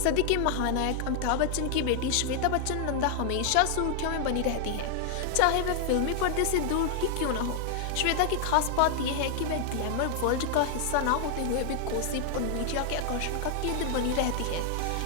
सदी के महानायक अमिताभ बच्चन की बेटी श्वेता बच्चन नंदा हमेशा सुर्खियों में बनी रहती है, चाहे वह फिल्मी पर्दे से दूर ही क्यों ना हो। श्वेता की खास बात यह है कि वह ग्लैमर वर्ल्ड का हिस्सा ना होते हुए भी गॉसिप और मीडिया के आकर्षण का केंद्र बनी रहती है।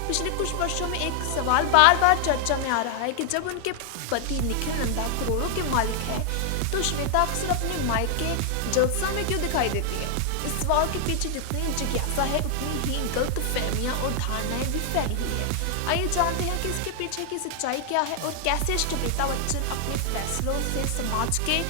पिछले कुछ वर्षों में एक सवाल बार बार चर्चा में आ रहा है कि जब उनके पति निखिल नंदा करोड़ों के मालिक हैं, तो श्वेता अक्सर अपने मायके जलसा में क्यों दिखाई देती है। इस सवाल के पीछे जितनी जिज्ञासा है, उतनी ही गलत फहमियाँ और धारणाएं भी फैली हुई है। आइए जानते हैं कि इसके पीछे की सच्चाई क्या है और कैसे श्वेता बच्चन अपने फैसलों से समाज के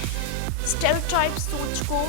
स्टेरियोटाइप सोच को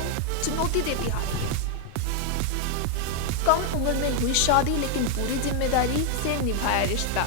चुनौती देती आ रही है। कम उम्र में हुई शादी लेकिन पूरी जिम्मेदारी से निभाया रिश्ता।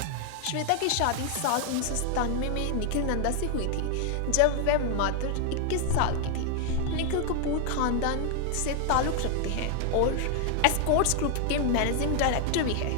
श्वेता की शादी साल 1997 में निखिल नंदा से हुई थी, जब वह मात्र 21 साल की थी। निखिल कपूर खानदान से ताल्लुक रखते हैं और एस्कॉर्ट्स ग्रुप के मैनेजिंग डायरेक्टर भी है।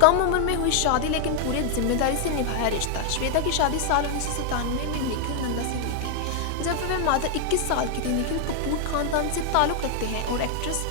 कम उम्र में हुई शादी लेकिन पूरी जिम्मेदारी से निभाया रिश्ता। श्वेता की शादी साल 1997 में निखिल नंदा से हुई थी, जब वह मात्र 21 साल की थी। निखिल कपूर खानदान से ताल्लुक रखते हैं और एक्ट्रेस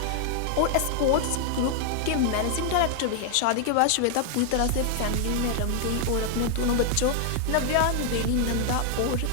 और एस्कॉर्ट्स ग्रुप के मैनेजिंग डायरेक्टर भी है। शादी के बाद श्वेता पूरी तरह से फैमिली में रम गई और अपने दोनों बच्चों नव्या नवेली नंदा और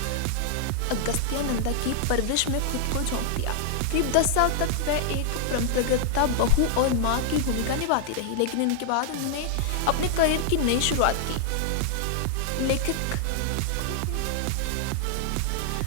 अगस्त्या नंदा की परवरिश में खुद को झोंक दिया। करीब 10 साल तक वह एक परंपरागत बहू और माँ की भूमिका निभाती रही, लेकिन इनके बाद उन्होंने अपने करियर की नई शुरुआत की। लेखक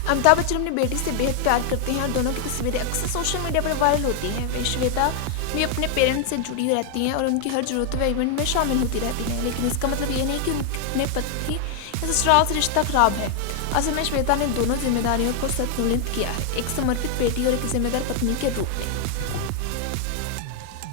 अमिताभ बच्चन अपनी बेटी से बेहद प्यार करते हैं और दोनों की तस्वीरें अक्सर सोशल मीडिया पर वायरल होती हैं। वे श्वेता भी अपने पेरेंट्स से जुड़ी रहती हैं और उनकी हर जरूरत व इवेंट में शामिल होती रहती हैं, लेकिन इसका मतलब ये नहीं कि उनके पति या ससुराल से रिश्ता खराब है। असल में श्वेता ने दोनों जिम्मेदारियों को संतुलित किया है, एक समर्पित बेटी और एक जिम्मेदार पत्नी के रूप में।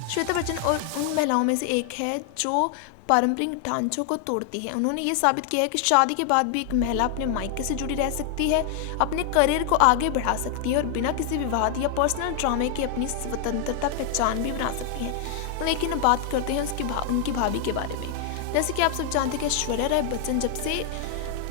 श्वेता बच्चन और उन महिलाओं में से एक है जो पारंपरिक ढांचों को तोड़ती है। उन्होंने ये साबित किया है कि शादी के बाद भी एक महिला अपने मायके से जुड़ी रह सकती है, अपने करियर को आगे बढ़ा सकती है और बिना किसी विवाद या पर्सनल ड्रामे के अपनी स्वतंत्रता पहचान भी बना सकती है। लेकिन अब बात करते हैं उनकी भाभी के बारे में। जैसे कि आप सब जानते हैं कि ऐश्वर्या राय बच्चन जब से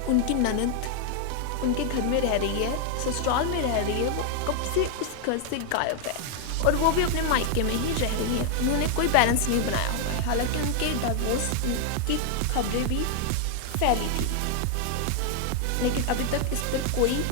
उनकी ननद उनके घर में रह रही है, ससुराल में रह रही है, वो कब से उस घर से गायब है और वो भी अपने मायके में ही रह रही है। उन्होंने कोई बैलेंस नहीं बनाया हुआ है। हालांकि उनके डिवोर्स की खबरें भी फैली थी, लेकिन अभी तक इस पर कोई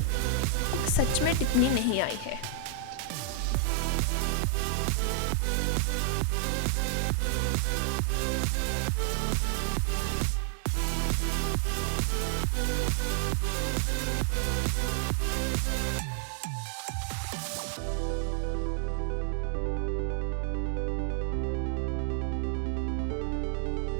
सच में टिप्पणी नहीं आई है।